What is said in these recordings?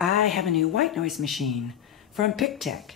I have a new white noise machine from Pictek.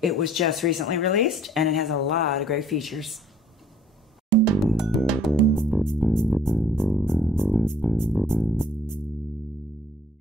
It was just recently released and it has a lot of great features.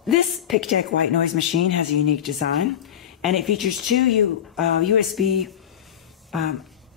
This Pictek White Noise Machine has a unique design, and it features two USB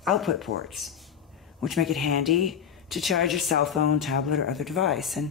output ports, which make it handy to charge your cell phone, tablet, or other device. And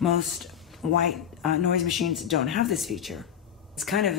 most white noise machines don't have this feature. It's kind of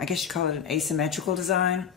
I guess you call it an asymmetrical design.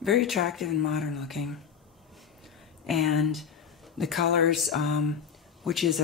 Very attractive and modern looking. And the colors, which is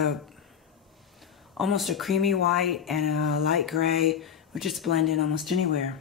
almost a creamy white and a light gray, would just blend in almost anywhere.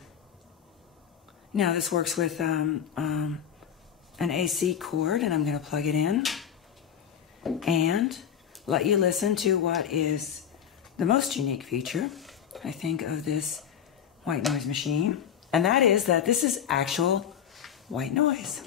Now this works with an AC cord, and I'm going to plug it in and let you listen to what is the most unique feature, I think, of this white noise machine, and that is that this is actual white noise.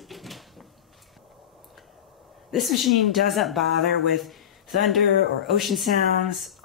This machine doesn't bother with thunder or ocean sounds,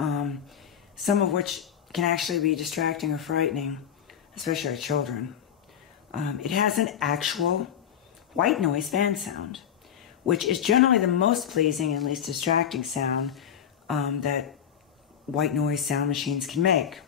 some of which can actually be distracting or frightening, especially our children. It has an actual white noise fan sound, which is generally the most pleasing and least distracting sound that white noise sound machines can make.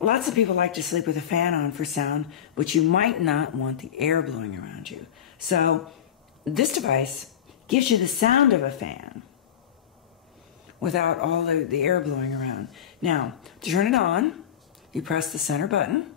Lots of people like to sleep with a fan on for sound, but you might not want the air blowing around you. So this device gives you the sound of a fan without all the air blowing around. Now, to turn it on, you press the center button.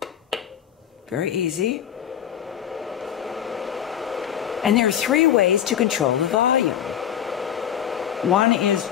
Very easy. And there are three ways to control the volume. One is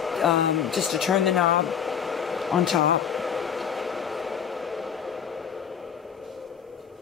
just to turn the knob on top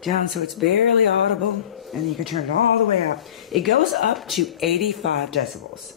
down so it's barely audible, and you can turn it all the way up. It goes up to 85 decibels.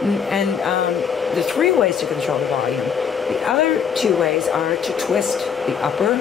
And the three ways to control the volume. The other two ways are to twist the upper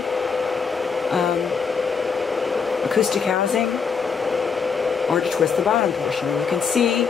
acoustic housing, or to twist the bottom portion. And you can see, you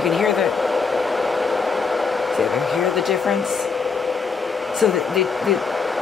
can hear the difference. So the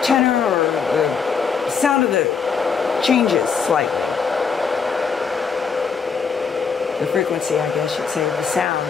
tenor or the sound of the changes slightly. The frequency, I guess you'd say, of the sound.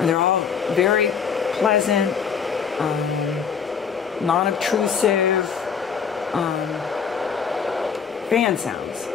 And they're all very pleasant, non-obtrusive fan sounds.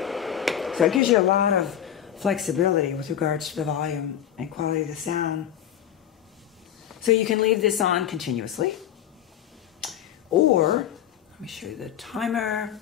So it gives you a lot of flexibility with regards to the volume and quality of the sound. So you can leave this on continuously, or let me show you the timer.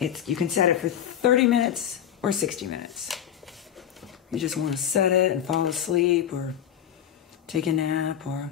You can set it for 30 minutes or 60 minutes. You just want to set it and fall asleep, or take a nap, or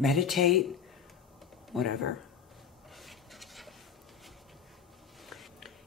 meditate, whatever.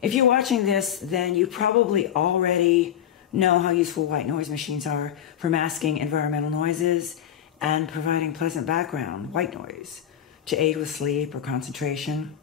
If you're watching this, then you probably already know how useful white noise machines are for masking environmental noises and providing pleasant background white noise to aid with sleep or concentration.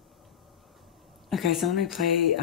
Okay, so let me play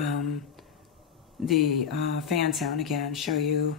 the fan sound again, show you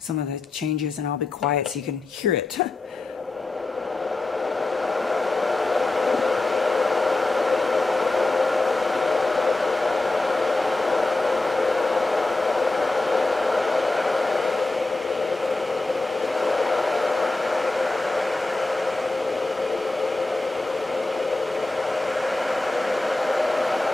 some of the changes, and I'll be quiet so you can hear it.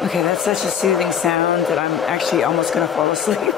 Okay, that's such a soothing sound that I'm actually almost going to fall asleep.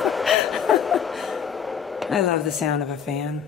I love the sound of a fan.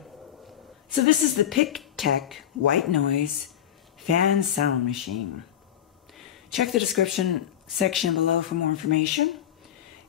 So this is the Pictek White Noise Fan Sound Machine. Check the description section below for more information.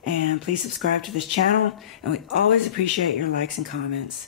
And please subscribe to this channel. And we always appreciate your likes and comments.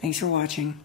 Thanks for watching.